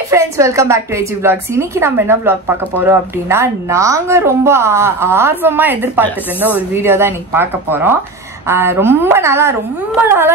Hi friends, welcome back to AG Vlogs. இன்னைக்கு நம்ம என்ன vlog பார்க்க போறோம் அப்படினா நாங்க ரொம்ப ஆர்வமா எதிர்பார்த்துட்டு இருந்த ஒரு வீடியோ தான் இன்னைக்கு பார்க்க போறோம். ரொம்ப நாளா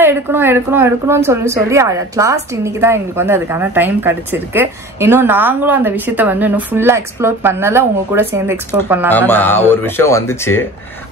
எடுக்கணும்னு சொல்லி at last இன்னைக்கு தான் எங்களுக்கு வந்து அதுக்கான டைம் கிடைச்சிருக்கு. இன்னும் நாங்களும் அந்த விஷயத்தை வந்து இன்னும் ஃபுல்லா எக்ஸ்ப்ளோர் பண்ணல. உங்க கூட சேர்ந்து எக்ஸ்ப்ளோர் பண்ணலாம். ஆமா, ஒரு விஷயம் வந்துச்சு.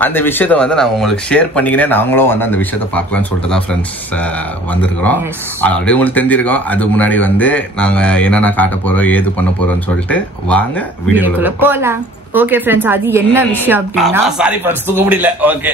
அந்த விஷயத்தை வந்து நான் உங்களுக்கு ஷேர் பண்ணிக்கிறேன். நாங்களும் வந்து அந்த விஷயத்தை பார்க்கலாம்னு சொல்லிட்டு தான் ஃப்ரெண்ட்ஸ் வந்திருக்கிறோம். ஆல்ரெடி உங்களுக்கு தெரிஞ்சிருக்கோம். அது முன்னாடி வந்து நாங்க என்னென்ன காட்ட போறோம், ஏது பண்ண போறோம்னு சொல்லிட்டு வாங்க வீடியோக்குள்ள போலாம். ஓகே ஃப்ரெண்ட்ஸ், அது என்ன விஷயம் அப்படின்னா சாரி ஃப்ரெண்ட்ஸ் தூக்க முடியல. ஓகே,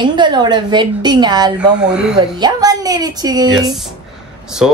எங்களோட வெட்டிங் ஆல்பம் ஒரு வழியா வந்துருச்சு. சோ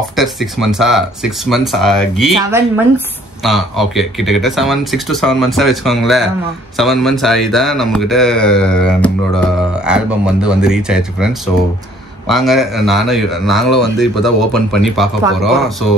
ஆஃப்டர் 6 months ஆகி 7 months ஓகே, கிட்டத்தட்ட 6 to 7 months வச்சுக்கோங்களேன். 7 months ஆகிதான் நம்மகிட்ட நம்மளோட ஆல்பம் வந்து ரீச் ஆயிடுச்சு ஃப்ரெண்ட்ஸ். ஸோ வாங்க நாங்களும் வந்து இப்போதான் ஓபன் பண்ணி பார்க்க போறோம். ஸோ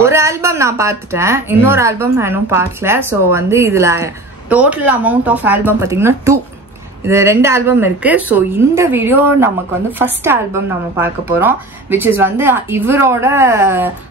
ஒரு ஆல்பம் நான் பார்த்துட்டேன், இன்னொரு ஆல்பம் நான் இன்னும் பார்க்கல. ஸோ வந்து இதுல டோட்டல் அமௌண்ட் ஆஃப் ஆல்பம் பாத்தீங்கன்னா 2. இது 2 ஆல்பம் இருக்கு. ஸோ இந்த வீடியோ நமக்கு வந்து ஃபர்ஸ்ட் ஆல்பம் நம்ம பார்க்க போறோம், விச் இஸ் வந்து இவரோட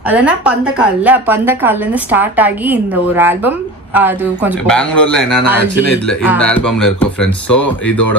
அதுனா பந்தக்கால்ல இருந்து ஸ்டார்ட் ஆகி இந்த ஒரு ஆல்பம். அது கொஞ்சம் பெங்களூர்ல என்னென்ன ஆச்சுன்னு இந்த ஆல்பம்ல இருக்கும் ஃப்ரெண்ட்ஸ். ஸோ இதோட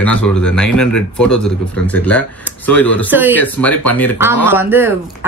என்ன சொல்றது 900 போட்டோஸ் இருக்கு ஃப்ரெண்ட்ஸ் இதுல. சோ இது ஒரு சூட்கேஸ் மாதிரி பண்ணிருக்கோம். வந்து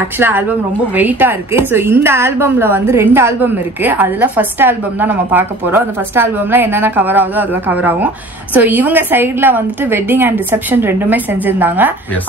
ஆக்சுவலா ஆல்பம் ரொம்ப வெயிட்டா இருக்கு. சோ இந்த ஆல்பம்ல வந்து 2 ஆல்பம் இருக்கு. அதுல ஃபர்ஸ்ட் ஆல்பம் தான் நம்ம பார்க்க போறோம். அந்த ஃபர்ஸ்ட் ஆல்பம்ல என்னென்ன கவர் ஆகுதோ அதெல்லாம் கவர் ஆகும். சோ இவங்க சைடுல வந்துட்டு வெட்டிங் அண்ட் ரிசப்ஷன் ரெண்டுமே செஞ்சிருந்தாங்க.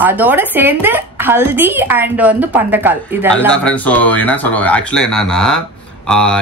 அதோட சேர்ந்து ஹல்தி அண்ட் வந்து பந்தக்கால் இதெல்லாம் ஃப்ரெண்ட்ஸ். சோ என்ன சொல்றோம் ஆக்சுவலா என்னன்னா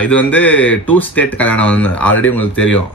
இது வந்து 2 ஸ்டேட் கல்யாணம் வந்து ஆல்ரெடி உங்களுக்கு தெரியும்.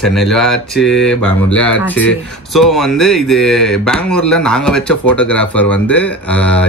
சென்னையில ஆச்சு, பெங்களூர்லயும் ஆச்சு. ஸோ வந்து இது பெங்களூர்ல நாங்க வச்ச போட்டோகிராஃபர் வந்து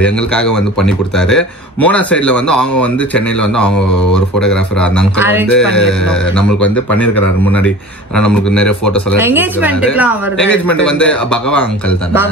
எங்களுக்காக வந்து பண்ணி கொடுத்தாரு. மோனா சைட்ல வந்து அவங்க வந்து சென்னையில வந்து அவங்க ஒரு போட்டோகிராஃபர் அந்த அங்கிள் வந்து நம்மளுக்கு வந்து பண்ணிருக்கிறாரு. முன்னாடி நம்மளுக்கு நிறைய போட்டோஸ் எல்லாம் என்கேஜ்மெண்ட் வந்து பகவா அங்கிள் தானே.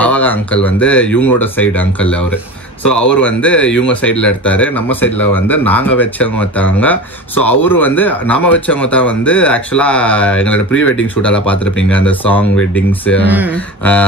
பகவா அங்கிள் வந்து இவங்களோட சைடு அங்கிள் அவரு. ஸோ அவர் வந்து இவங்க சைடில் எடுத்தாரு, நம்ம சைடில் வந்து நாங்கள் வச்சவங்க வைத்தாங்க. ஸோ அவரு வந்து நாம வச்சவங்க தான் வந்து ஆக்சுவலாக எங்களோட ப்ரீ வெட்டிங் ஷூட் எல்லாம் பார்த்துருப்பீங்க. அந்த சாங் வெட்டிங்ஸ்,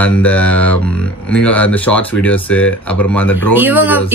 அந்த நீங்கள் அந்த ஷார்ட்ஸ் வீடியோஸ், அப்புறமா அந்த ட்ரோன்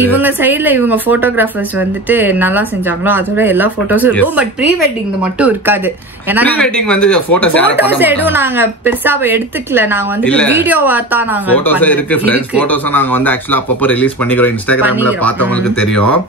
இவங்க சைடில் இவங்க போட்டோகிராஃபர்ஸ் வந்துட்டு நல்லா செஞ்சாங்களோ அதோட எல்லா போட்டோஸும் இருக்கும். பட் ப்ரீ வெட்டிங் மட்டும் இருக்காது. ஏன்னா ப்ரீ வெட்டிங் வந்து போட்டோஸ் எதுவும் நாங்க பெருசா எடுத்துக்கல. நாங்க வந்து வீடியோவா தான் நாங்க போட்டோஸ் இருக்கு ஃப்ரெண்ட்ஸ். போட்டோஸ் நாங்க வந்து ஆக்சுவலா அப்பப்போ ரிலீஸ் பண்ணிக்கிறோம். இன்ஸ்டாகிராம்ல பார்த்தவங்களுக்கு தெரியும்.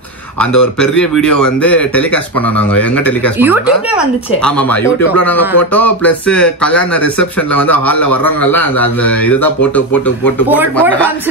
அந்த ஒரு பெரிய வீடியோ வந்து டெலிகாஸ்ட் பண்ணாங்க. எங்க டெலிகாஸ்ட் யூடியூப்ல வந்துச்சு. ஆமாமா, யூடியூப்ல நாங்க போட்டோம். பிளஸ் கல்யாண ரிசப்ஷன்ல வந்து ஹால்ல வர்றவங்க எல்லாம் அந்த இதுதான் போட்டு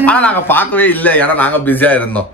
ஆனா நாங்க பார்க்கவே இல்ல. ஏன்னா நாங்க பிஸியா இருந்தோம்.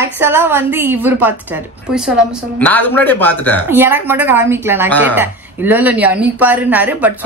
ஆக்சுவலா வந்து இவர் பாத்துட்டாரு. போய் சொல்லாம சொல்லுங்க. நான் அது முன்னாடியே பாத்துட்டேன். எனக்கு மட்டும் காமிக்கல. நான் கேட்டேன், இல்ல நீ அன்னைக்கு பாருனாரு. பட்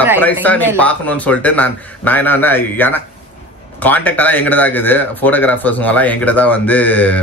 சர்ப்ரைஸா நீ பாக்கணும்னு சொல்லிட்டு நான் என்ன கான்டாக்ட் எல்லாம் எங்கிட்ட தான் இருக்குது. போட்டோகிராஃபர்ஸுங்க எல்லாம் எங்கிட்ட தான் வந்து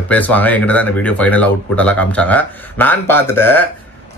பேசுவாங்க. எங்கிட்ட தான் இந்த வீடியோ ஃபைனல் அவுட்புட் எல்லாம் காமிச்சாங்க. நான் பார்த்துட்டேன்.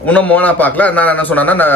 இன்னும் மோனா பார்க்கல. நான் என்ன சொன்னேன்னா,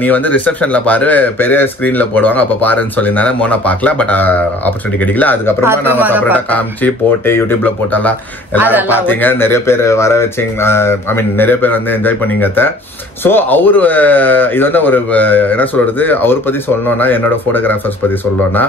நீ வந்து ரிசப்ஷன்ல பாரு, பெரிய ஸ்கிரீன்ல போடுவாங்க அப்ப பாருன்னு சொல்லியிருந்தாங்க. மோனா பார்க்கல. பட் ஆப்பர்ச்சுனிட்டி கிடைக்கல. அதுக்கப்புறமா நாங்க செப்பரேட்டா காமிச்சு போட்டு யூடியூப்ல போட்டெல்லாம் எல்லாரும் பாத்தீங்க. நிறைய பேர் வர வச்சிங்க. ஐ மீன் நிறைய பேர் வந்து என்ஜாய் பண்ணீங்க. ஸோ அவரு இது வந்து ஒரு என்ன சொல்றது, அவர் பத்தி சொல்லணும்னா, என்னோட போட்டோகிராஃபர்ஸ் பத்தி சொல்லணும்னா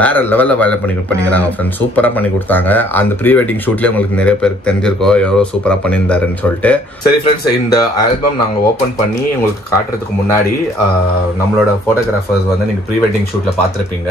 வேற லெவல்ல வேலை பண்ணிக்கிறாங்க ஃப்ரெண்ட்ஸ். சூப்பரா பண்ணி கொடுத்தாங்க. அந்த ப்ரீ வெட்டிங் ஷூட்லயே உங்களுக்கு நிறைய பேருக்கு தெரிஞ்சிருக்கோம் எவ்வளவு சூப்பரா பண்ணியிருந்தாருன்னு சொல்லிட்டு. சரி ஃப்ரெண்ட்ஸ், இந்த ஆல்பம் நாங்க ஓபன் பண்ணி உங்களுக்கு காட்டுறதுக்கு முன்னாடி நம்மளோட போட்டோகிராஃபர்ஸ் வந்து நீங்க ப்ரீ வெட்டிங் ஷூட்ல பாத்திருப்பீங்க.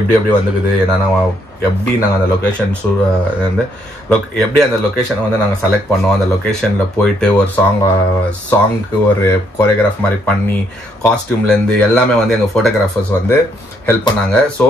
எப்படி வந்துக்குது, என்னன்னா எப்படி நாங்கள் அந்த லொக்கேஷன் வந்து எப்படி அந்த லொக்கேஷனை வந்து நாங்கள் செலக்ட் பண்ணோம். அந்த லொக்கேஷனில் போயிட்டு ஒரு சாங்க்கு ஒரு கோரியோகிராஃப் மாதிரி பண்ணி காஸ்டியூம்லேருந்து எல்லாமே வந்து எங்கள் ஃபோட்டோகிராஃபர்ஸ் வந்து ஹெல்ப் பண்ணாங்க. ஸோ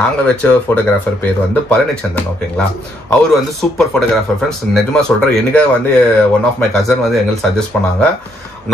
நாங்கள் வச்ச ஃபோட்டோகிராஃபர் பேர் வந்து பழனிச்சந்திரன். ஓகேங்களா, அவர் வந்து சூப்பர் ஃபோட்டோகிராஃபர் ஃப்ரெண்ட்ஸ். நிஜமாக சொல்கிறேன், எனக்கே வந்து ஒன் ஆஃப் மை கசன் வந்து எங்களுக்கு சஜஸ்ட் பண்ணாங்க.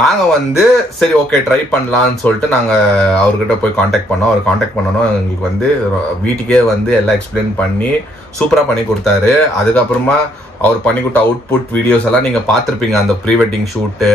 நாங்கள் வந்து சரி ஓகே ட்ரை பண்ணலான்னு சொல்லிட்டு நாங்கள் அவர்கிட்ட போய் காண்டாக்ட் பண்ணோம். அவர் காண்டாக்ட் பண்ணணும் எங்களுக்கு வந்து வீட்டுக்கே வந்து எல்லாம் எக்ஸ்பிளைன் பண்ணி சூப்பராக பண்ணி கொடுத்தாரு. அதுக்கப்புறமா அவர் பண்ணி கொடுத்த அவுட்புட் வீடியோஸ் எல்லாம் நீங்கள் பார்த்துருப்பீங்க. அந்த ப்ரீ வெட்டிங் ஷூட்டு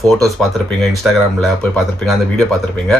ஃபோட்டோஸ் பார்த்துருப்பீங்க, இன்ஸ்டாகிராமில் போய் பார்த்துருப்பீங்க, அந்த வீடியோ பார்த்துருப்பீங்க.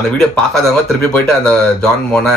அந்த வீடியோ பார்க்காதவங்க திருப்பி போயிட்டு அந்த John Mona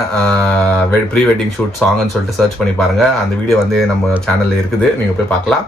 pre wedding shoot சாங்னு சொல்லிட்டு சர்ச் பண்ணி பாருங்க. அந்த வீடியோ வந்து நம்ம சேனலில் இருக்குது, நீங்கள் போய் பார்க்கலாம்.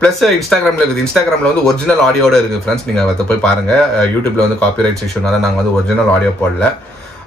பிளஸ் இன்ஸ்டாகிராம்ல இருக்குது. இன்ஸ்டாகிராம்ல வந்து ஒரிஜினல் ஆடியோட இருக்கு ஃப்ரெண்ட்ஸ். நீங்க அதை போய் பாருங்க. யூடியூப்ல வந்து காப்பிரைட் இஷ்யூனால நாங்கள் வந்து ஒரிஜினல் ஆடியோ போடல.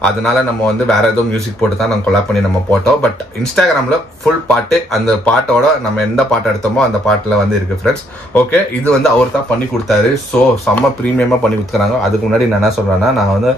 அதனால நம்ம வந்து வேற ஏதோ மியூசிக் போட்டு தான் நம்ம கொலாப் பண்ணி நம்ம போட்டோம். பட் இன்ஸ்டாகிராம்ல ஃபுல் பாட்டு அந்த பாட்டோட நம்ம எந்த பாட்டு எடுத்தோமோ அந்த பாட்டுல வந்து இருக்கு ஃப்ரெண்ட்ஸ். ஓகே, இது வந்து அவர் தான் பண்ணி கொடுத்தாரு. ஸோ செம்ம ப்ரீமியமா பண்ணி கொடுத்துறாங்க. அதுக்கு முன்னாடி நான் என்ன சொல்றேன்னா, நான் வந்து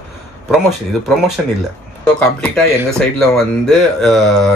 ப்ரொமோஷன், இது ப்ரொமோஷன் இல்லை. ஸோ கம்ப்ளீட்டாக எங்கள் சைடில் வந்து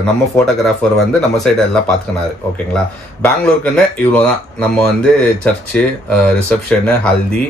நம்ம ஃபோட்டோகிராஃபர் வந்து நம்ம சைடு எல்லாம் பார்த்துக்கினாரு. ஓகேங்களா, பெங்களூருக்குன்னு இவ்வளோ தான். நம்ம வந்து சர்ச்சு, ரிசப்ஷனு, ஹல்தி,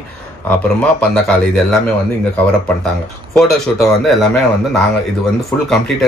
அப்புறமா பந்தக்கால், இது எல்லாமே வந்து இங்கே கவர் அப் பண்ணிட்டாங்க. ஃபோட்டோ ஷூட்டை வந்து எல்லாமே வந்து நாங்கள் இது வந்து ஃபுல் கம்ப்ளீட்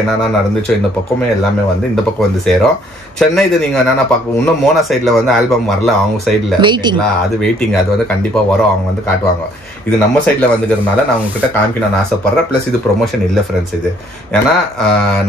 என்னென்ன நடந்துச்சோ இந்த பக்கமே எல்லாமே வந்து இந்த பக்கம் வந்து சேரும். சென்னை இது நீங்கள் என்னென்ன பார்க்க, இன்னும் மோனா சைடில் வந்து ஆல்பம் வரல அவங்க சைடில். ஓகேங்களா, அது வெயிட்டிங், அது வந்து கண்டிப்பாக வரும், அவங்க வந்து காட்டுவாங்க. இது நம்ம சைடில் வந்துக்கிறதுனால நான் உங்ககிட்ட காமிக்கணும்னு ஆசைப்படுறேன். ப்ளஸ் இது ப்ரொமோஷன் இல்லை ஃப்ரெண்ட்ஸ். இது ஏன்னா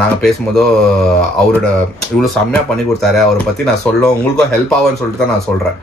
நாங்கள் பேசும்போதோ அவரோட இவ்வளோ செம்மையாக பண்ணி கொடுத்தாரு, அவரை பற்றி நான் சொல்ல உங்களுக்கும் ஹெல்ப் ஆகும்னு சொல்லிட்டு தான் நான் சொல்கிறேன்.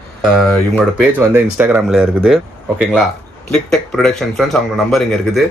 இவங்களோட பேஜ் வந்து இன்ஸ்டாகிராமில் இருக்குது. ஓகேங்களா, கிளிக் டெக் ப்ரொடக்ஷன் ஃப்ரெண்ட்ஸ், அவங்களோட நம்பர் இங்கே இருக்குது.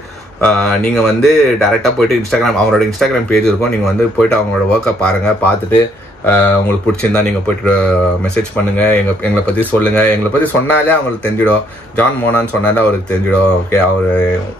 நீங்கள் வந்து டேரெக்டாக போயிட்டு இன்ஸ்டாகிராம், அவங்களோட இன்ஸ்டாகிராம் பேஜ் இருக்கும், நீங்கள் வந்து போயிட்டு அவங்களோட ஒர்க்கை பாருங்கள். பார்த்துட்டு உங்களுக்கு பிடிச்சிருந்தா நீங்கள் போய்ட்டு மெசேஜ் பண்ணுங்கள், எங்களை பற்றி சொல்லுங்கள். எங்களை பற்றி சொன்னாலே அவங்களுக்கு தெரிஞ்சிடும். ஜான் மோனான்னு சொன்னாலே அவருக்கு தெரிஞ்சிடும். ஓகே, அவர்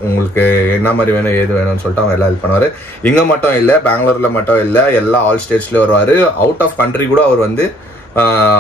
உங்களுக்கு என்ன மாதிரி வேணும் ஏது வேணும்னு சொல்லிட்டு அவங்க எல்லாம் ஹெல்ப் பண்ணுவார். இங்கே மட்டும் இல்லை, பெங்களூரில் மட்டும் இல்லை, எல்லா ஆல் ஸ்டேட்ஸ்லேயும் வருவார். அவுட் ஆஃப் கண்ட்ரி கூட அவர் வந்து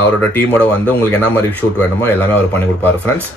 அவரோட டீமோட வந்து உங்களுக்கு என்ன மாதிரி ஷூட் வேணுமோ எல்லாமே அவர் பண்ணி கொடுப்பாரு ஃப்ரெண்ட்ஸ்.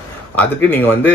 அதுக்கு நீங்கள் வந்து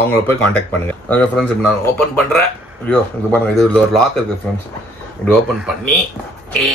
அவங்கள போய் காண்டாக்ட் பண்ணுங்கள். ஓகே ஃப்ரெண்ட்ஸ், இப்போ நான் ஓப்பன் பண்ணுறேன். ஐயோ, இது பாருங்கள், இது ஒரு லாக் இருக்குது ஃப்ரெண்ட்ஸ். இப்படி ஓப்பன் பண்ணி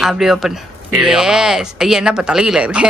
அப்படி ஓப்பன். எஸ், ஐயா என்னப்பா தலையில இருக்கு?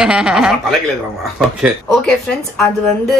தலையில இருக்கறமா. ஓகே ஓகே ஃப்ரெண்ட்ஸ், அது வந்து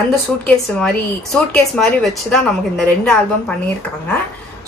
அந்த சூட்கேஸ் மாதிரி வச்சு தான் நமக்கு இந்த 2 ஆல்பம் பண்ணியிருக்காங்க.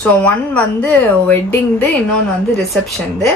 ஸோ ஒன் வந்து வெட்டிங்து, இன்னொன்று வந்து ரிசப்ஷன்து.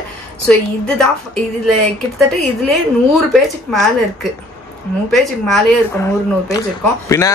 ஸோ இதுதான் இதில் கிட்டத்தட்ட இதுலேயே 100 பேஜுக்கு மேலே இருக்கு. 100 பேஜுக்கு மேலேயே இருக்கும், 100 பேஜ் இருக்கும். பின்ன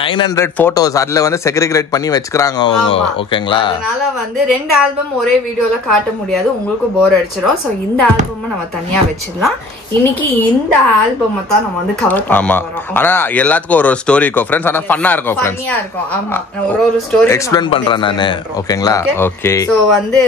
900 போட்டோஸ் அதுல வந்து செக்ரிகேட் பண்ணி வச்சுக்கிறாங்க அவங்க. ஓகேங்களா, அதனால வந்து 2 ஆல்பம் ஒரே வீடியோல காட்ட முடியாது, உங்களுக்கு போர் அடிச்சிடும். சோ இந்த ஆல்பம் நம்ம தனியா வச்சிடலாம். இன்னைக்கு இந்த ஆல்பம் தான் நம்ம வந்து கவர் பண்ண போறோம். ஆனா எல்லாத்துக்கும் ஒரு ஸ்டோரி இருக்கும் ஃப்ரெண்ட்ஸ், ஆனா ஃபன்னா இருக்கும் ஃப்ரெண்ட்ஸ். ஃபன்னியா இருக்கும். ஆமா, ஒரு ஸ்டோரி எக்ஸ்பிளைன் பண்றேன் நானு. ஓகேங்களா, ஓகே. சோ வந்து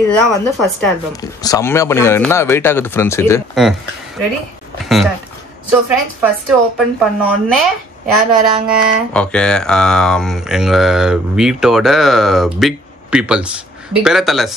இதுதான் வந்து ஃபர்ஸ்ட் ஆல்பம். செம்மையா பண்ணீங்க. என்ன வெயிட் ஆகுது ஃப்ரெண்ட்ஸ் இது. Ready start. So friends, first open பண்ண உடனே யார் வராங்க? ஓகே, எங்க வீட்டோட பிக் பீப்பிள்ஸ், பெரத்தலஸ்.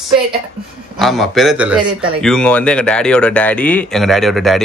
ஆமா, பெரத்தலஸ். இவங்க வந்து எங்க டாடியோட டாடி,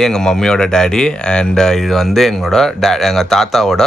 எங்க மம்மியோட டாடி. அண்ட் இது வந்து எங்க தாத்தாவோட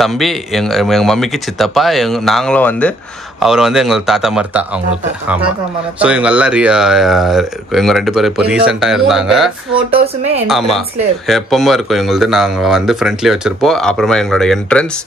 தம்பி, எங்க மம்மிக்கு சித்தப்பா. நாங்களும் வந்து அவர் வந்து எங்களுக்கு தாத்தா மாதிரி தான் அவங்களுக்கு. ஆமா, ஸோ இவங்க எல்லாம் இவங்க 2 பேரும் இப்போ ரீசெண்டா இருந்தாங்க. ஆமா, எப்பவுமே இருக்கும் எங்களுக்கு. நாங்க வந்து ஃப்ரண்ட்லயே வச்சிருப்போம். அப்புறமா எங்களோட என்ட்ரன்ஸ்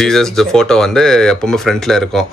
ஜீசஸ் போட்டோ வந்து எப்பவுமே ஃப்ரண்ட்ல இருக்கும்.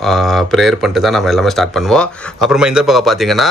ப்ரேயர் பண்ணிட்டு தான் நம்ம எல்லாமே ஸ்டார்ட் பண்ணுவோம். அப்புறமா இந்த பக்கம் பாத்தீங்கன்னா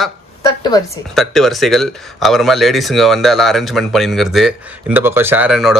தட்டு வரிசைகள். அப்புறமா லேடிஸுங்க வந்து எல்லாம் அரேஞ்ச்மெண்ட் பண்ணிங்கிறது. இந்த பக்கம் ஷாரனோட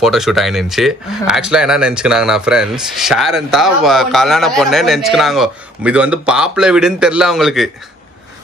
போட்டோ ஷூட் ஆயிடுச்சு. ஆக்சுவலா என்ன நினைச்சுக்கினாங்கன்னா ஃப்ரெண்ட்ஸ், ஷாரன் தான் கல்யாண பொண்ணு நினைச்சுக்கினாங்க. இது வந்து பாப்புலர் வீடுன்னு தெரியல அவங்களுக்கு.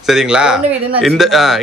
சரிங்களா,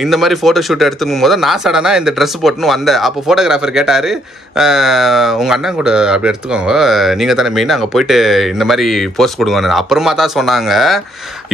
இந்த மாதிரி போட்டோ ஷூட் எடுத்துக்கும் போது நான் சடனா இந்த ட்ரெஸ் போட்டுன்னு வந்தேன். அப்போ போட்டோகிராஃபர் கேட்டாரு, உங்க அண்ணன் கூட அப்படி எடுத்துக்கோங்க, நீங்க தானே மெயின், அங்கே போயிட்டு இந்த மாதிரி போஸ்ட் கொடுங்க. அப்புறமா தான் சொன்னாங்க,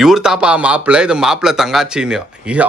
இவர் தாப்பா மாப்பிள்ள, இது மாப்பிள்ள தங்காச்சின்னு.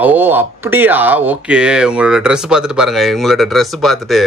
ஓ அப்படியா, ஓகே. உங்களோட ட்ரெஸ் பார்த்துட்டு பாருங்க, உங்களோட ட்ரெஸ் பார்த்துட்டு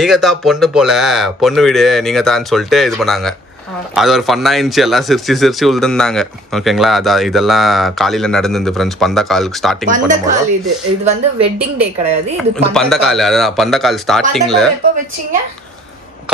நீங்க தான் பொண்ணு போல, பொண்ணு வீடு நீங்க தான் சொல்லிட்டு இது பண்ணாங்க. அது ஒரு ஃபன்னா இருந்துச்சு. எல்லாம் சிரிச்சு விழுந்தாங்க. ஓகேங்களா, இதெல்லாம் காலையில நடந்தது ஃப்ரெண்ட்ஸ். பந்தக்காலுக்கு ஸ்டார்டிங் பண்ணும்போது இது வந்து வெட்டிங் டே கிடையாது, இது பந்தக்கால். அதான் பந்தக்கால் ஸ்டார்டிங்ல எப்ப வெச்சீங்க?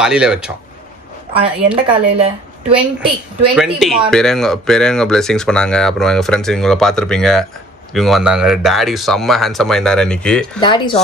காலையில வெச்சோம். எந்த காலையில? 20 பெரியவங்க பிளெஸிங்ஸ் பண்ணாங்க. அப்புறம் எங்க ஃப்ரெண்ட்ஸ் இவங்கள பார்த்துருப்பீங்க, இவங்க வந்தாங்க. டாடி செம்ம ஹேண்ட்ஸமா இருந்தாரு அன்னைக்கு,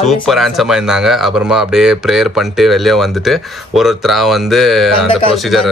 சூப்பர் ஹேண்ட்ஸமா இருந்தாங்க. அப்புறமா அப்படியே ப்ரேயர் பண்ணிட்டு வெளியே வந்துட்டு ஒருத்தரா வந்து அந்த ப்ரொசீஜர்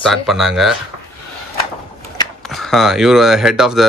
ஸ்டார்ட் பண்ணாங்க. இவர் ஹெட் ஆஃப் த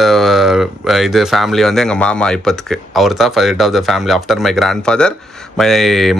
இது ஃபேமிலி வந்து எங்கள் மாமா. இப்போத்துக்கு அவர் தான் head of the family. After my grandfather my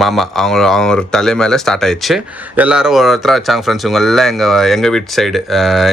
மாமா. அவங்க தலை மேலே ஸ்டார்ட் ஆயிடுச்சு. எல்லாரும் ஒருத்தராக வச்சாங்க ஃப்ரெண்ட்ஸ். இவங்க எல்லாம் எங்கள் வீட்டு சைடு.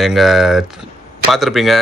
எங்கள் பார்த்துருப்பீங்க,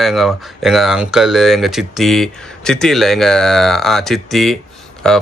எங்கள் அங்கிள், எங்கள் சித்தி இல்லை எங்கள் சித்தி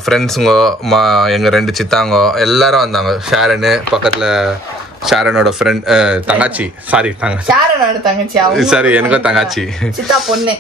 ஃப்ரெண்ட்ஸுங்கோ, எங்கள் 2 சித்தாங்கோ எல்லாரும் வந்தாங்க. ஷாரனு பக்கத்தில், ஷாரனோட ஃப்ரெண்ட் தங்காச்சி, சாரி எனக்கும் தங்காச்சி. பொண்ணு.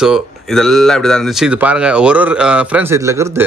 ஸோ இதெல்லாம் இப்படிதான் இருந்துச்சு. இது பாருங்க ஒரு ஃப்ரெண்ட்ஸ் இதுல இருக்கிறது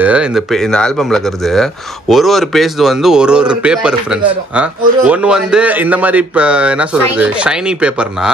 இந்த ஆல்பம்ல இருக்கிறது ஒரு பேஜ் வந்து ஒரு பேப்பர் ஃப்ரெண்ட்ஸ். ஒன்னு வந்து இந்த மாதிரி என்ன சொல்றது ஷைனி பேப்பர்னா,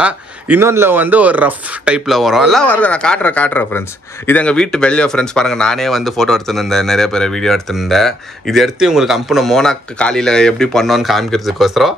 இன்னொன்னுல வந்து ஒரு ரஃப் டைப்ல வரும். எல்லாம் வருது, நான் காட்டுறேன் ஃப்ரெண்ட்ஸ். இது எங்க வீட்டு வெளியே ஃப்ரெண்ட்ஸ் பாருங்க. நானே வந்து போட்டோ எடுத்துருந்தேன், நிறைய பேர் வீடியோ எடுத்துருந்தேன். இது எடுத்து உங்களுக்கு அம்புன மோனா காலையில எப்படி பண்ணோன்னு காமிக்கிறதுக்கோசரம்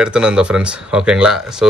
எடுத்துன்னு வந்தோம் ஃப்ரெண்ட்ஸ். ஓகேங்களா? ஸோ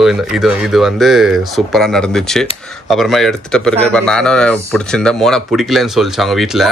இது வந்து சூப்பராக நடந்துச்சு. அப்புறமா எடுத்துட்ட பிறகு நானும் பிடிச்சிருந்தேன். மோனா பிடிக்கலன்னு சொல்லிச்சு அவங்க வீட்டில்.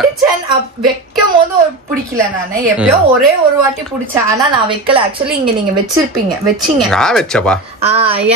வைக்கும் போது பிடிக்கல, நானு எப்பயோ ஒரே ஒரு வாட்டி பிடிச்சேன். ஆனா நான் வைக்கல. ஆக்சுவலி இங்க நீங்க வச்சீங்க. நான் வச்சப்பா.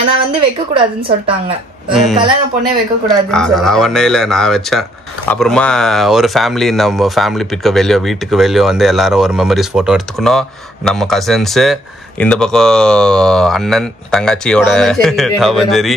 ஏன்னா வந்து வைக்க கூடாதுன்னு சொல்லிட்டாங்க. கல்யாணம் பொண்ணே வைக்க கூடாது. ஒன்னே இல்ல, நான் வச்சேன். அப்புறமா ஒரு ஃபேமிலி, நம்ம ஃபேமிலி பிக்க வெளியோ வீட்டுக்கு வெளியோ வந்து எல்லாரும் ஒரு மெமரிஸ் போட்டோ எடுத்துக்கணும். நம்ம கசின்ஸு, இந்த பக்கம் அண்ணன் தங்காச்சியோட தாவஞ்சேரி,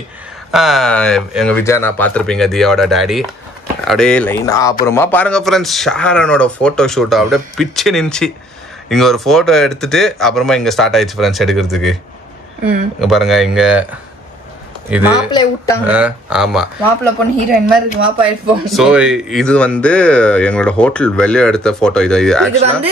எங்க விஜயா நான் பார்த்துருப்பீங்க, தியாவோட டாடி, அப்படியே லைன். அப்புறமா பாருங்க ஃப்ரெண்ட்ஸ், ஷாரனோட போட்டோ ஷூட் அப்படியே பிச்சு நின்ச்சு. இங்க ஒரு போட்டோ எடுத்துட்டு அப்புறமா இங்க ஸ்டார்ட் ஆயிடுச்சு ஃப்ரெண்ட்ஸ் எடுக்கிறதுக்கு. இங்க பாருங்க, இங்க இது ஆமா மாப்பிள்ளை பொண்ணு ஹீரோயின் மாதிரி இருக்கு. மாப்பா எடுப்போம். சோ இது வந்து எங்களோட ஹோட்டல் வெளியே எடுத்த போட்டோ. இது வந்து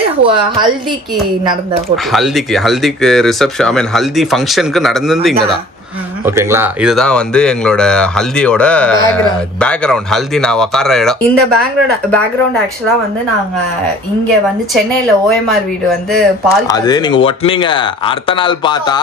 ஹல்திக்கு நடந்த போட்டோ. ஹல்திக்கு ரிசப்ஷன், ஐ மீன் ஹல்தி ஃபங்க்ஷனுக்கு நடந்தது இங்கதான். ஓகேங்களா? இதுதான் வந்து எங்களோட ஹல்தியோட பேக்ரவுண்ட். ஹல்தி நான் உக்கார இடம். இந்த பேக்ரவுண்ட் ஆக்சுவலா வந்து நாங்க இங்க வந்து சென்னையில OMR வீடு வந்து பால், அது நீங்க ஒட்டினீங்க. அடுத்த நாள் பார்த்தா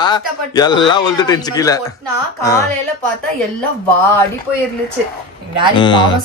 எல்லாம் உழுதுட்டு கீழே. காலையில பார்த்தா எல்லாம் வாடி போயிருந்துச்சு.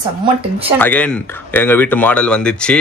செம்ம டென்ஷன். அகைன் எங்க வீட்டு மாடல் வந்துச்சு.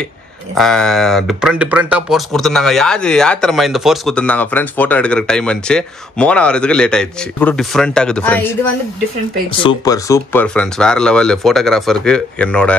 டிஃப்ரெண்டா போர்ஸ் கொடுத்துருந்தாங்க. யார் தரமா இந்த போர்ஸ் கொடுத்துருந்தாங்க ஃப்ரெண்ட்ஸ். போட்டோ எடுக்கிற டைம் வந்துச்சு. மோனா வரதுக்கு லேட் ஆயிடுச்சு. கூட டிஃப்ரெண்ட் ஆகுது ஃப்ரெண்ட்ஸ். இது வந்து டிஃப்ரெண்ட் பேஜ். சூப்பர் ஃப்ரெண்ட்ஸ், வேற லெவல். போட்டோகிராஃபருக்கு என்னோட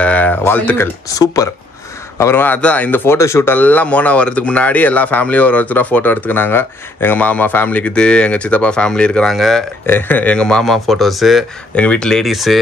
வாழ்த்துக்கள். சூப்பர். அப்புறமா அதான் இந்த ஃபோட்டோ ஷூட் எல்லாம் மோனா வர்றதுக்கு முன்னாடி எல்லா ஃபேமிலியும் ஒருத்தராக ஃபோட்டோ எடுத்துக்கினாங்க. எங்கள் மாமா ஃபேமிலிக்குது, எங்கள் சித்தப்பா ஃபேமிலி இருக்கிறாங்க, எங்கள் மாமா ஃபோட்டோஸு, எங்கள் வீட்டு லேடிஸு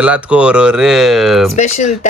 எல்லாத்துக்கும் ஒரு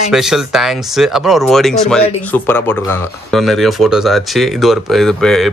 ஸ்பெஷல் தேங்க்ஸ். அப்புறம் ஒரு வேர்டிங்ஸ் மாதிரி சூப்பராக போட்டிருக்காங்க. நிறைய ஃபோட்டோஸ் ஆச்சு. இது ஒரு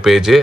பேஜ்.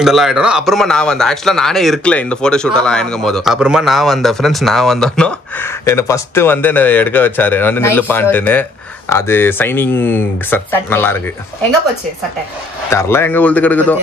இதெல்லாம் ஆயிட்டோம். அப்புறமா நான் வந்தேன். ஆக்சுவலா நானே இருக்கல இந்த போட்டோ ஷூட் எல்லாம் ஆயிருக்கும் போது. அப்புறமா நான் வந்தேன் ஃப்ரெண்ட்ஸ். நான் வந்தோன்னோ என்னை ஃபர்ஸ்ட் வந்து என்ன எடுக்க வச்சாரு, வந்து நில்லு பான்ட்டுன்னு. அது சைனிங் சட் நல்லா இருக்கு. எங்க போச்சு சட்டை? தரல, எங்க உழுது கிடக்குதோ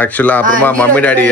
ஆக்சுவலா. அப்புறமா மம்மி டாடி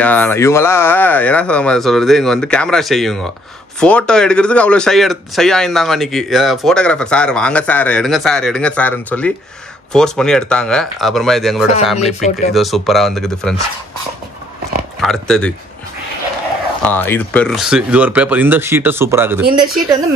இவங்கெல்லாம் என்ன சொல்றது, இங்க வந்து கேமரா செய்யுங்க. போட்டோ எடுக்கிறதுக்கு அவ்வளவு ஷையா இருந்தாங்க அன்னைக்கு. போட்டோகிராஃபர் சார் வாங்க சார் எடுங்க சார்ன்னு சொல்லி ஃபோர்ஸ் பண்ணி எடுத்தாங்க. அப்புறமா இது எங்களோட ஃபேமிலி பிக். இது சூப்பரா வந்துக்குது ஃப்ரெண்ட்ஸ். அடுத்தது இது பெருசு. இது ஒரு பேப்பர். இந்த ஷீட் சூப்பரா இருக்குது. இந்த ஷீட் வந்து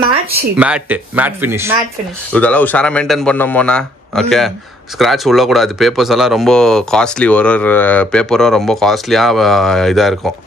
மேட் ஃபினிஷ். இதெல்லாம் உஷாரா மெயின்டைன் பண்ணோம்னா ஓகே. ஸ்கிராட்ச் உள்ள கூடாது. பேப்பர்ஸ் எல்லாம் ரொம்ப காஸ்ட்லி. ஒரு பேப்பரும் ரொம்ப காஸ்ட்லியா இதா இருக்கும்.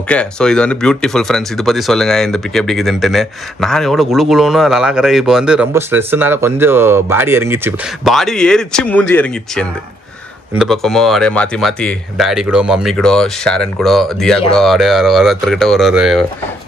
ஓகே. ஸோ இது வந்து பியூட்டிஃபுல் ஃப்ரெண்ட்ஸ். இது பற்றி சொல்லுங்கள், இந்த பிக் எப்படி இருக்குதுன்ட்டுன்னு. நான் எவ்வளோ குழுன்னு நல்லா இருக்கிறேன். இப்போ வந்து ரொம்ப ஸ்ட்ரெஸ்ஸுனால கொஞ்சம் பாடி இறங்கிச்சு. பாடி ஏறிச்சு, மூஞ்சி இறங்கிச்சு. இந்த பக்கமும் அப்படியே மாற்றி டாடி கூட, மம்மி கூட, ஷாரன் கூட, தியா கூட அப்படியே ஒருத்தர்கிட்ட ஒரு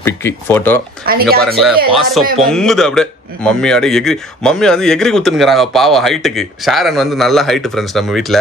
பிக்கி ஃபோட்டோ. இங்கே பாருங்களேன், பாசம் பொங்குது அப்படியே. மம்மி அப்படியே மம்மி வந்து எகிரி குத்துனுங்கிறாங்க பாவம் ஹைட்டுக்கு. ஷாரன் வந்து நல்ல ஹைட்டு ஃப்ரெண்ட்ஸ். நம்ம வீட்டில்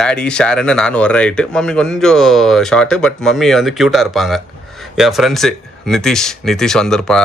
டாடி ஷாரன் நானும் ஒரு ஹைட்டு. மம்மி கொஞ்சம் ஷார்ட்டு, பட் மம்மி வந்து க்யூட்டாக இருப்பாங்க. என் ஃப்ரெண்ட்ஸு நிதிஷ் வந்திருப்பா.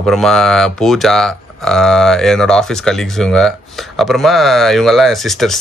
அப்புறமா பூஜா, என்னோட ஆஃபீஸ் கலீக்ஸ் இவங்க. அப்புறமா இவங்கெல்லாம் என் சிஸ்டர்ஸ்,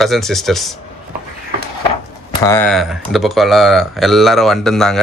கசன் சிஸ்டர்ஸ். இந்த பக்கம் எல்லாரும் வந்துருந்தாங்க.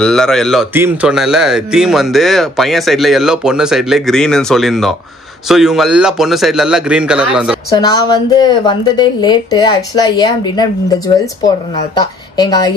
எல்லாரும் எல்லோ தீம் சொன்னல. தீம் வந்து பையன் சைட்ல எல்லோ, பொண்ணு சைட்ல கிரீன்னு சொல்லியிருந்தோம். ஸோ இவங்க எல்லாம் பொண்ணு சைட்ல எல்லாம் கிரீன் கலர்ல வந்துடும். ஸோ நான் வந்து வந்ததே லேட்டு ஆக்சுவலா. ஏன் அப்படின்னா இந்த ஜுவல்ஸ் போடுறதுனால தான்.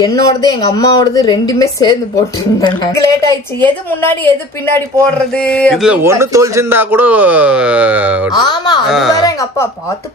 என்னோடது எங்க அம்மாவோடது ரெண்டுமே சேர்ந்து போட்டுருந்தேன். லேட் ஆயிடுச்சு. எது முன்னாடி எது பின்னாடி போடுறது, இதுல ஒண்ணு தோல்ச்சிருந்தா கூட. ஆமா, அது வேற எங்க அப்பா பாத்து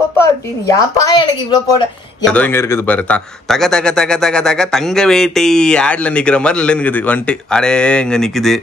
பாப்பா அப்படின்னு. ஏப்பா எனக்கு இவ்வளவு போட. ஏதோ இங்க இருக்குது பாரு, தக தக தக தக தக தங்க வேட்டை ஆட்ல நிக்கிற மாதிரி இல்லை நிக்குது வந்துட்டு. அடே இங்க நிக்குது.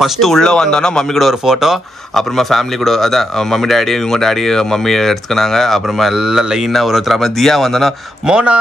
ஃபர்ஸ்ட் உள்ள வந்தோன்னா மம்மி கூட ஒரு போட்டோ. அப்புறமா ஃபேமிலி கூட, அதான் மம்மி டாடி, இவங்க டாடி மம்மி எடுத்துக்கினாங்க. அப்புறமா எல்லாம் லைனா ஒருத்தர். அப்புறம் தியா வந்தோன்னா மோனா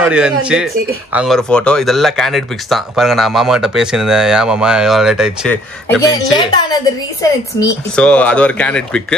வந்துச்சு. அங்க ஒரு போட்டோ. இதெல்லாம் கேண்டிட் பிக்ஸ் தான் பாருங்க. நான் மாமா கிட்ட பேசியிருந்தேன், ஏன் மாமா எவ்வளவு லேட் ஆயிடுச்சு. ஸோ அது ஒரு கேண்டிட் பிக்.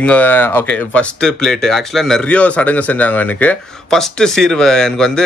இங்க ஓகே. ஃபர்ஸ்ட் பிளேட் ஆக்சுவலா நிறைய சடங்கு செஞ்சாங்க. எனக்கு ஃபர்ஸ்ட் சீர்வை எனக்கு வந்து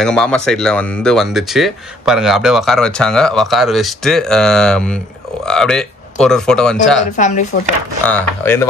எங்க மாமா சைட்ல வந்துச்சு பாருங்க. அப்படியே உக்கார வச்சாங்க. உக்கார வச்சுட்டு அப்படியே ஒரு ஃபோட்டோ வந்துச்சா ஃபேமிலி ஃபோட்டோ இந்த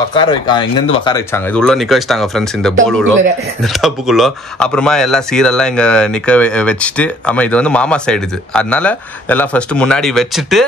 இங்கேருந்து உட்கார வச்சாங்க. இது உள்ள நிற்க வச்சிட்டாங்க ஃப்ரெண்ட்ஸ், இந்த போல் உள்ள இந்த டப்புக்குள்ள. அப்புறமா எல்லாம் சீரெல்லாம் இங்கே நிற்க வச்சுட்டு, ஆமாம் இது வந்து மாமா சைடு இது, அதனால எல்லாம் ஃபர்ஸ்ட் முன்னாடி வச்சுட்டு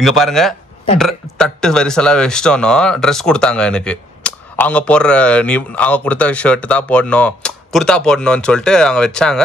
இங்கே பாருங்க தட்டு வரிசெல்லாம் வச்சிட்டோன்னோ ட்ரெஸ் கொடுத்தாங்க எனக்கு. அவங்க போடுற அவங்க கொடுத்த ஷர்ட் தான் போடணும், குர்த்தா போடணும்னு சொல்லிட்டு அவங்க வச்சாங்க.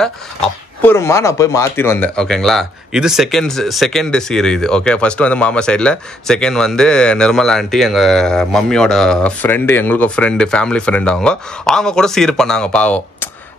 அப்புறமா நான் போய் மாற்றிட்டு வந்தேன். ஓகேங்களா, இது செகண்ட் சீர் இது. ஓகே, ஃபர்ஸ்ட் வந்து மாமா சைடில், செகண்ட் வந்து நிர்மலா ஆண்டி எங்கள் மம்மியோட ஃப்ரெண்டு, எங்களுக்கு ஃப்ரெண்டு, ஃபேமிலி ஃப்ரெண்டு. அவங்க கூட சீர் பண்ணாங்க பாவம்.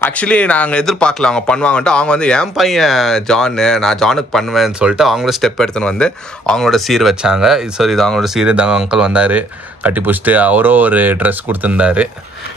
ஆக்சுவலி நாங்கள் எதிர்பார்க்கல அவங்க பண்ணுவாங்கன்ட்டு. அவங்க வந்து என் பையன் ஜானு, நான் ஜானுக்கு பண்ணுவேன்னு சொல்லிட்டு அவங்களும் ஸ்டெப் எடுத்துன்னு வந்து அவங்களோட சீர் வச்சாங்க. இது சார், இது அவங்களோட சீர். இந்த அங்கிள் வந்தார், கட்டி பிடிச்சிட்டு அவரோ ஒரு ட்ரெஸ் கொடுத்துருந்தாரு.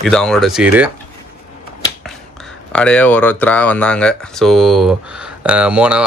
இது அவங்களோட சீர். அப்படியே ஒருத்தராக வந்தாங்க. ஸோ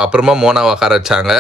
அப்புறமா மோனாவை உட்கார வச்சாங்க.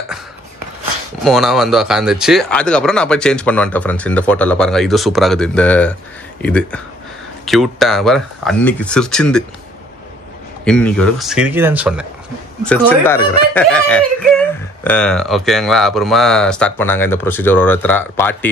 மோனா வந்து உட்காந்துச்சு. அதுக்கப்புறம் நான் போய் சேஞ்ச் பண்ணுவேன்ட்டேன் ஃப்ரெண்ட்ஸ். இந்த ஃபோட்டோவில் பாருங்கள், இது சூப்பராகுது. இது க்யூட்டாக பாரு. அன்னைக்கு சிரிச்சிருந்து இன்னைக்கு ஒரு சிரிக்குதுன்னு சொன்னேன், சிரிச்சுன்னு தான் இருக்கிறேன். ஓகேங்களா, அப்புறமா ஸ்டார்ட் பண்ணாங்க இந்த ப்ரொசீஜர். ஒருத்தராக பாட்டி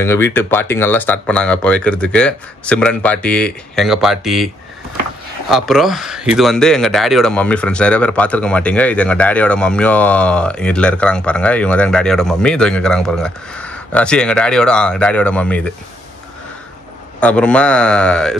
எங்கள் வீட்டு பாட்டிங்கெல்லாம் ஸ்டார்ட் பண்ணாங்க இப்போ வைக்கிறதுக்கு. சிம்ரன் பாட்டி, எங்கள் பாட்டி. அப்புறம் இது வந்து எங்கள் டேடியோட மம்மி ஃப்ரெண்ட்ஸ். நிறைய பேர் பார்த்துருக்க மாட்டீங்க. இது எங்கள் டேடியோட மம்மியும் இதில் இருக்கிறாங்க பாருங்கள். இவங்க தான் எங்கள் டேடியோட மம்மி. இது இங்கே இருக்கிறாங்க பாருங்கள். எங்கள் டேடியோட மம்மி இது. அப்புறமா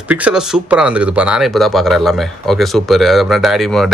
பிக்ஸ் எல்லாம் சூப்பராக வந்துக்குதுப்பா. நானே இப்போ தான் பார்க்குறேன் எல்லாமே. Okay, super. அதுக்கப்புறம்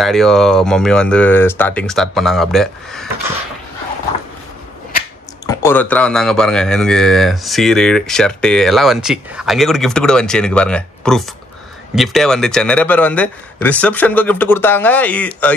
டேடியோ மம்மியோ வந்து ஸ்டார்ட் பண்ணாங்க. அப்படியே ஒருத்தராக வந்தாங்க பாருங்கள். எனக்கு சீரு, ஷர்ட்டு எல்லாம் வந்துச்சு. அங்கேயே கூட கிஃப்ட் கூட வந்துச்சு எனக்கு பாருங்கள். ப்ரூஃப் கிஃப்டே வந்துச்சு. நிறைய பேர் வந்து ரிசப்ஷனுக்கும் கிஃப்ட் கொடுத்தாங்க,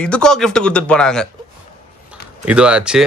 இதுக்கும் கிஃப்ட் கொடுத்துட்டு போனாங்க. இதுவாச்சு.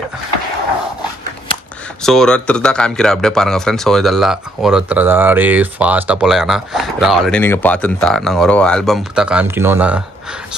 ஸோ ஒருத்தர் தான் காமிக்கிறேன். அப்படியே பாருங்கள் ஃப்ரெண்ட்ஸ். ஸோ இதெல்லாம் ஒருத்தர் தான் அப்படியே ஃபாஸ்ட்டாக போகலாம். ஏன்னா ஆல்ரெடி நீங்கள் பார்த்துன்னு நாங்கள் ஒரு ஆல்பம் தான் காமிக்கணும்னா.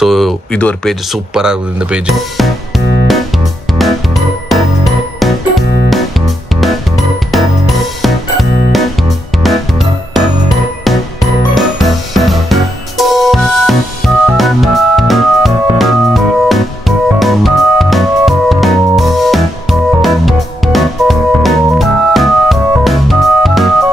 ஸோ இது ஒரு பேஜ் சூப்பராக இருக்குது இந்த பேஜ்.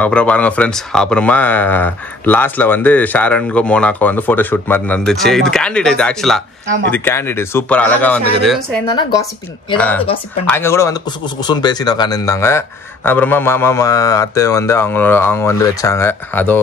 அப்புறம் பாருங்க ஃப்ரெண்ட்ஸ். அப்புறமா லாஸ்ட்ல வந்து ஷாரனுக்கும் மோனாக்கும் வந்து போட்டோ ஷூட் மாதிரி நடந்துச்சு. இது கேண்டிடேட் ஆக்சுவலா, இது கேண்டிடேட் சூப்பர் அழகா வந்துக்குது. அங்க கூட வந்து குசு குசு குசுன்னு பேசிட்டு உட்காந்துருந்தாங்க. அப்புறமா மாமா அத்தை வந்து அவங்க வந்து வச்சாங்க. அதோ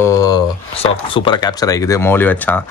சூப்பராக கேப்சர் ஆகிக்குது. மௌலி வச்சான்.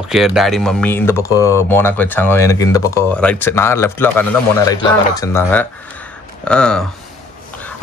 ஓகே, டேடி மம்மி இந்த பக்கம் மோனாக்கு வச்சாங்க. எனக்கு இந்த பக்கம் ரைட் சைட், நான் லெஃப்ட்ல உட்காந்துருந்தா மோனா ரைட்ல உட்கார வச்சிருந்தாங்க.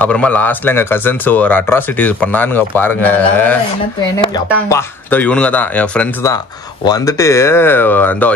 அப்புறமா லாஸ்ட்ல எங்க கசின்ஸ் ஒரு அட்ராசிட்டிஸ் பண்ணானுங்க பாருங்க. அப்பா இவனுங்க தான் என் ஃப்ரெண்ட்ஸ் தான் வந்துட்டு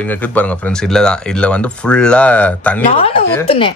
இங்க இருக்குது பாருங்க ஃப்ரெண்ட்ஸ். இதுல வந்து ஃபுல்லா தண்ணி.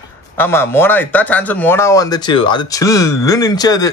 ஆமா, மோனா இத்தான் சான்ஸ். மோனாவும் வந்துச்சு. அது சில்லுன்னு நின்ச்சு. அது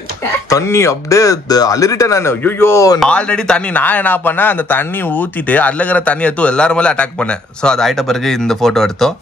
தண்ணி அப்படியே அலறிட்டேன் நான். ஐயோ, ஆல்ரெடி தண்ணி நான் என்ன பண்ணேன், அந்த தண்ணி ஊத்திட்டு அதுல இருக்கிற தண்ணி எடுத்து எல்லாரும் மேலே அட்டாக் பண்ணேன். ஸோ அது ஆயிட்ட பிறகு இந்த போட்டோ எடுத்தோம்.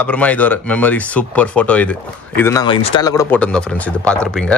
அப்புறமா இது ஒரு மெமரி சூப்பர் ஃபோட்டோ. இது நாங்கள் இன்ஸ்டாவில் கூட போட்டிருந்தோம் ஃப்ரெண்ட்ஸ். இது பார்த்துருப்பீங்க.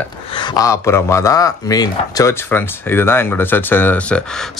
அப்புறமா தான் மெயின் சர்ச் ஃப்ரெண்ட்ஸ். இதுதான் எங்களோட church.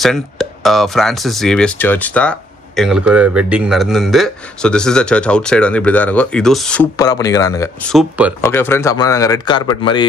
Saint Francis Xavier's church தான் எங்களுக்கு ஒரு வெட்டிங் நடந்துருந்து. So this is the church. Outside வந்து இப்படி தான் இருக்கும். இதுவும் சூப்பராக பண்ணிக்கிறானுங்க. சூப்பர். ஓகே ஃப்ரெண்ட்ஸ், அப்புறம் நாங்கள் ரெட் கார்பெட் மாதிரி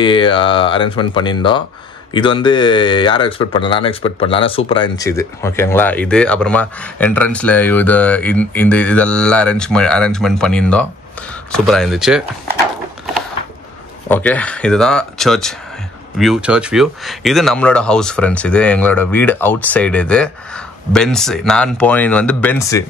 அரேஞ்ச்மெண்ட் பண்ணியிருந்தோம். இது வந்து யாரும் எக்ஸ்பெக்ட் பண்ணல, நானும் எக்ஸ்பெக்ட் பண்ணல. ஆனால் சூப்பராக இருந்துச்சு இது. ஓகேங்களா, இது அப்புறமா என்ட்ரன்ஸில் இதெல்லாம் அரேஞ்ச்மெண்ட் பண்ணியிருந்தோம். சூப்பராக இருந்துச்சு. ஓகே, இதுதான் சர்ச் வியூ. இது நம்மளோட ஹவுஸ் ஃப்ரெண்ட்ஸ். இது எங்களோட வீடு அவுட் சைடு. இது பென்ஸ். நான் போனது வந்து பென்ஸு.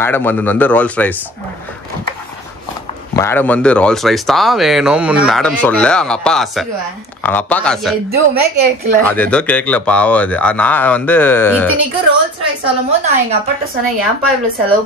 மேடம் வந்து ரோல்ஸ் ரைஸ். மேடம் வந்து ரோல்ஸ் ரைஸ் தான் வேணும்னு மேடம் சொல்ல, அவங்க அப்பா ஆசை. அவங்க அப்பாக்கு ஆசை. எதுவுமே கேட்கல. அது ஏதோ கேட்கல பாவம். அது நான் வந்து இத்தனைக்கு ரோல்ஸ் ரைஸ் சொல்லும்போது நான் எங்க அப்பாட்ட சொன்னேன், ஏன்பா இவ்வளவு செலவு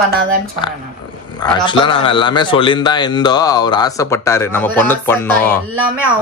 பண்ணாதான்னு சொன்னேன். ஆக்சுவலா நாங்க எல்லாமே சொல்லியிருந்தா இருந்தோம். அவர் ஆசைப்பட்டாரு நம்ம பொண்ணுக்கு பண்ணோம்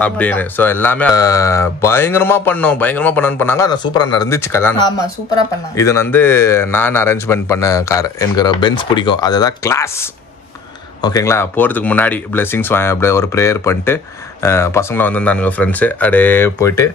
அப்படின்னு. ஸோ எல்லாமே பயங்கரமா பண்ணோம்னு பண்ணாங்க. அது சூப்பரா நடந்துச்சு கல்யாணம். சூப்பரா பண்ணாங்க. இது வந்து நான் அரேஞ்ச்மெண்ட் பண்ண கார். எனக்கு பென்ஸ் பிடிக்கும், அதுதான் கிளாஸ். ஓகேங்களா, போகிறதுக்கு முன்னாடி பிளெஸிங்ஸ் ஒரு ப்ரேயர் பண்ணிட்டு பசங்களாம் வந்திருந்தானுங்க ஃப்ரெண்ட்ஸு. அப்படியே போயிட்டு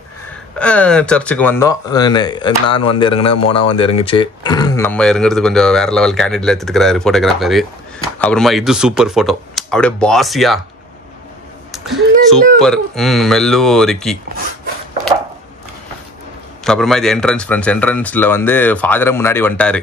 சர்ச்சுக்கு வந்தோம். நான் வந்து இறங்கினேன், மோனா வந்து இறங்கிச்சு. நம்ம இறங்குறது கொஞ்சம் வேற லெவல் கேண்டிடேட் எடுத்துருக்கிறாரு ஃபோட்டோகிராஃபரு. அப்புறமா இது சூப்பர் ஃபோட்டோ, அப்படியே பாஸியா சூப்பர். மெல்லு ரிக்கி. அப்புறமா இது என்ட்ரன்ஸ் ஃப்ரெண்ட்ஸ். என்ட்ரன்ஸில் வந்து ஃபாதரை முன்னாடி வந்துட்டாரு.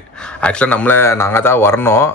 ஆக்சுவலாக நாங்கள் தான் வரணும்.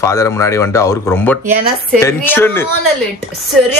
ஃபாதரை முன்னாடி வந்துட்டு அவருக்கு ரொம்ப டென்ஷன்,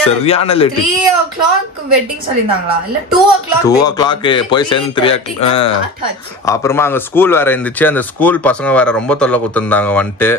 சரியான லேட். 3 o'clock வெட்டிங் சொல்லியிருந்தாங்களா இல்லை 2 o'clock போய் சேர்ந்து 3 அப்புறமா அங்கே ஸ்கூல் வேற இருந்துச்சு. அந்த ஸ்கூல் பசங்க வேற ரொம்ப தொல்லை கொடுத்துருந்தாங்க வந்துட்டு.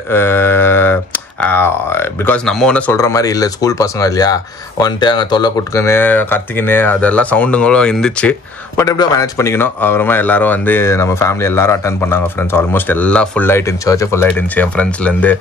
பிகாஸ் நம்ம ஒன்றும் சொல்கிற மாதிரி இல்லை, ஸ்கூல் பசங்க இல்லையா, வந்துட்டு அங்கே தொல்லை கொடுத்துக்கின்னு கத்திக்கின்னு அதெல்லாம் சவுண்டுங்களும் இருந்துச்சு. பட் எப்படியோ மேனேஜ் பண்ணிக்கணும். அப்புறமா எல்லாரும் வந்து நம்ம ஃபேமிலி எல்லாரும் அட்டன் பண்ணாங்க ஃப்ரெண்ட்ஸ். ஆல்மோஸ்ட் எல்லாம் ஃபுல் ஆகிட்டு இருந்துச்சு, சர்ச்சு ஃபுல் ஆகிட்டு இருந்துச்சு. என் ஃப்ரெண்ட்ஸ்லேருந்து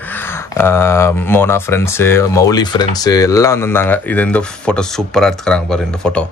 மோனா ஃப்ரெண்ட்ஸு, மௌலி ஃப்ரெண்ட்ஸு எல்லாம் வந்திருந்தாங்க. இது இந்த ஃபோட்டோ சூப்பராக எடுத்துக்கிறாங்க பாரு. இந்த ஃபோட்டோ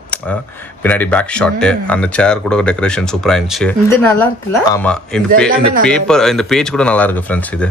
பின்னாடி பேக் ஷாட்டு, அந்த சேர் கூட டெக்கரேஷன் சூப்பராக இருந்துச்சு. இது நல்லா இருக்குல்ல? ஆமாம், இந்த பேஜ் கூட நல்லா இருக்கு ஃப்ரெண்ட்ஸ் இது.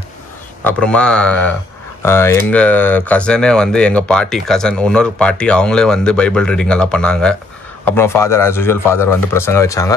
அப்புறமா எங்கள் கசனே வந்து எங்கள் பாட்டி கசன் இன்னொரு பாட்டி அவங்களே வந்து பைபிள் ரீடிங் எல்லாம் பண்ணாங்க. அப்புறம் ஃபாதர் ஆஸ் யூஷுவல் ஃபாதர் வந்து பிரசங்க வச்சாங்க.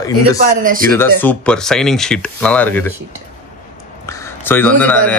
இதுதான் சூப்பர் சைனிங் ஷீட், நல்லா இருக்குது. ஸோ இது வந்து நான்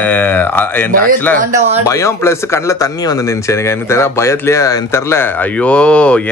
எனக்கு ஆக்சுவலாக பயம் ப்ளஸ் கண்ணில் தண்ணி வந்து நின்றுச்சு. எனக்கு தெரியல, பயத்துலேயே எனக்கு தெரில, ஐயோ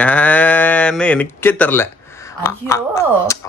ஏன்னு எனக்கே தெரில.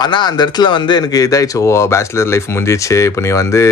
ஆனா அந்த இடத்துல வந்து எனக்கு இதாயிடுச்சு, ஓ பேச்சுலர் லைஃப் முடிஞ்சிச்சு, இப்போ நீ வந்து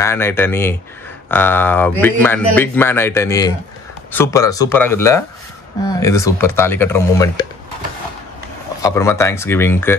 மேன் ஆயிட்ட, நீ பிக் மேன் ஆயிட்ட நீ. சூப்பரா இருக்குதுல்ல இது, சூப்பர் தாலி கட்டுற மூமெண்ட். அப்புறமா தேங்க்ஸ் கிவிங்க்கு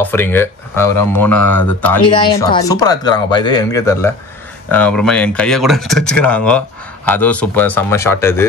ஆஃபரிங்கு, அப்புறம் மோனா அது தாலி சூப்பராக எடுத்துக்கிறாங்க பா, இது எனக்கே தெரில. அப்புறமா என் கையை கூட எடுத்து வச்சுக்கிறாங்க, அதுவும் சூப்பர் செம்ம ஷாட் அது.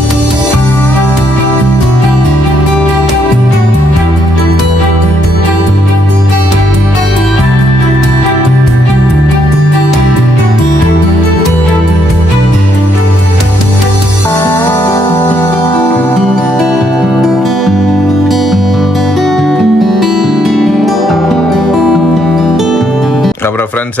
அப்புறம் ஃப்ரெண்ட்ஸ்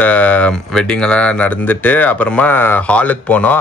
வெட்டிங் எல்லாம் நடந்துட்டு அப்புறமா ஹாலுக்கு போனோம்.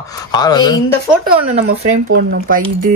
இந்த போட்டோ ஒண்ணு நம்ம ஃப்ரேம் போடணும்ப்பா. இது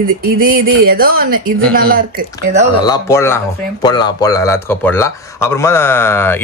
இது இது இது ஏதோ ஒண்ணு, இது நல்லா இருக்கு, ஏதோ அதெல்லாம் போடலாம் எல்லாத்துக்கும் போடலாம். அப்புறமா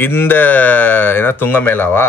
இந்த என்ன துங்க மேலாவா,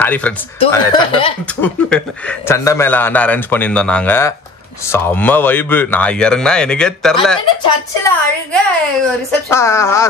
சாரி ஃப்ரெண்ட்ஸ், சண்டை மேல வந்து அரேஞ்ச் பண்ணியிருந்தோம் நாங்க. செம்ம வைபு. நான் இறங்கினா எனக்கே தெரியல,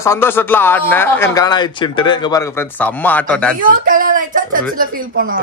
சந்தோஷத்துல ஆடினேன், எனக்கு கல்யாணம் ஆயிடுச்சுட்டு. இங்க பாருங்க ஃப்ரெண்ட்ஸ், செம்ம ஆட்டம், டான்ஸ்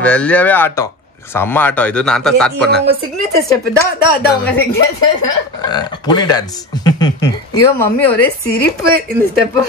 வெளியவே ஆட்டம், செம்ம ஆட்டம். இது நான் தான் ஸ்டார்ட் பண்ணேன். புலி டான்ஸ். ஐயோ மம்மி ஒரே சிரிப்பு இந்த ஸ்டெப்.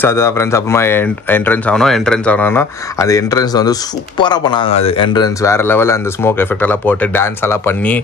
ஸோ அதுதான் ஃப்ரெண்ட்ஸ். அப்புறமா என்ட்ரன்ஸ் ஆகணும்னா அந்த என்ட்ரன்ஸ் வந்து சூப்பராக பண்ணாங்க. அது என்ட்ரன்ஸ் வேற லெவலில், அந்த ஸ்மோக் எஃபெக்ட் எல்லாம் போட்டு டான்ஸ் எல்லாம் பண்ணி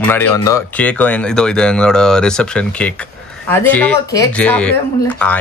முன்னாடி வந்தோம். கேக்கும் இது எங்களோட ரிசப்ஷன் கேக்.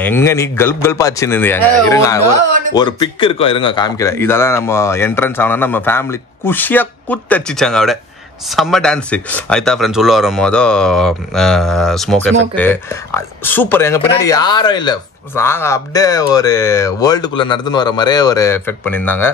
எங்க நீ கல்பாச்சுன்னு இருங்க, ஒரு பிக் இருக்கும், இருங்க காமிக்கிறேன். இதெல்லாம் நம்ம என்ட்ரன்ஸ் ஆகணும்னா நம்ம ஃபேமிலி குஷியா கூத்தடிச்சாங்க. அவட செம்ம டான்ஸு. அதுதான் ஃப்ரெண்ட்ஸ் உள்ள வரும் போதும் ஸ்மோக் எஃபெக்ட் சூப்பர். எங்க பின்னாடி யாரும் இல்லை, நாங்கள் அப்படியே ஒரு வேர்ல்டுக்குள்ள நடந்துன்னு வர மாதிரியே ஒரு எஃபெக்ட் பண்ணியிருந்தாங்க.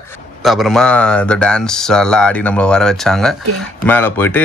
அப்புறமா இந்த டான்ஸ் எல்லாம் ஆடி நம்மளை வர வச்சாங்க. மேலே போயிட்டு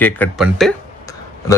கேக் கட் பண்ணிட்டு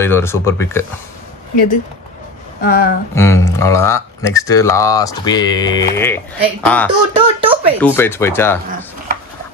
இது ஒரு சூப்பர் பிக்கு. அவ்வளோதான். நெக்ஸ்ட் லாஸ்ட் டூ பேஜ் போயிடுச்சா,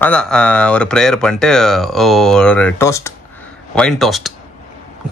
அதான் ஒரு ப்ரேயர் பண்ணிட்டு ஒரு டோஸ்ட், வைன் டோஸ்ட்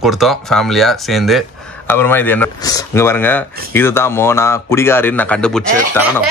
கொடுத்தோம் ஃபேமிலியாக சேர்ந்து. அப்புறமா இது என்ன இங்கே பாருங்க, இதுதான் மோனா குடிகாரின்னு நான் கண்டுபிடிச்சி தரணும்.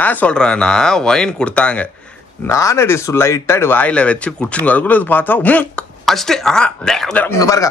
ஏன் சொல்கிறேன்னா வைன் கொடுத்தாங்க, நானும் இது லைட்டாக இது வாயில் வச்சு குடிச்சுங்க. அதுக்குள்ள இது பார்த்தா அஷ்டு இங்கே பாருங்க,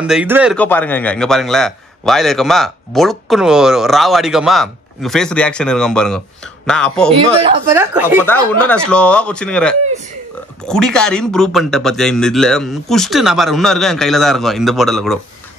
அந்த இதுவே இருக்கோ பாருங்க, இங்கே பாருங்களேன், வாயில் இருக்கமா பொழுக்குன்னு ராவாடிக்கமா, இங்கே ஃபேஸ் ரியாக்ஷன் இருக்கும் பாருங்க. நான் அப்போதான் இன்னும் நான் ஸ்லோவாக குடிச்சுனுங்கிறேன். குடிக்காரின்னு ப்ரூவ் பண்ணிட்டேன் பார்த்தியா இந்த இதில் குடிச்சிட்டு. நான் பாரு இன்னும் இருக்கும், என் கையில் தான் இருக்கும் இந்த போட்டோவில் கூட.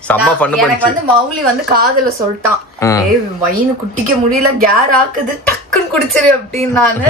செம்ம பண்ணு எனக்கு வந்து மௌலி வந்து காதுல சொல்லிட்டான், ஏய் வைன் குட்டிக்க முடியல, கேர் ஆக்குது, டக்குன்னு குடிச்சிரு அப்படின்னு. நானு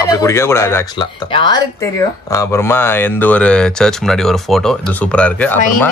அப்படி குடிக்க கூடாது ஆக்சுவலா, யாருக்கு தெரியும். அப்புறமா எந்த ஒரு சர்ச் முன்னாடி ஒரு போட்டோ, இது சூப்பரா இருக்கு. அப்புறமா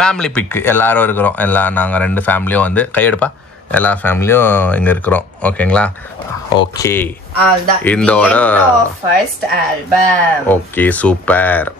ஃபேமிலி பிக், எல்லாரும் இருக்கிறோம், எல்லாம் நாங்க 2 ஃபேமிலியும் வந்து கையெடுப்பா, எல்லா ஃபேமிலியும் இங்க இருக்கிறோம். ஓகேங்களா? ஓகே, இதோட ஃபர்ஸ்ட் ஆல்பம். Okay, super.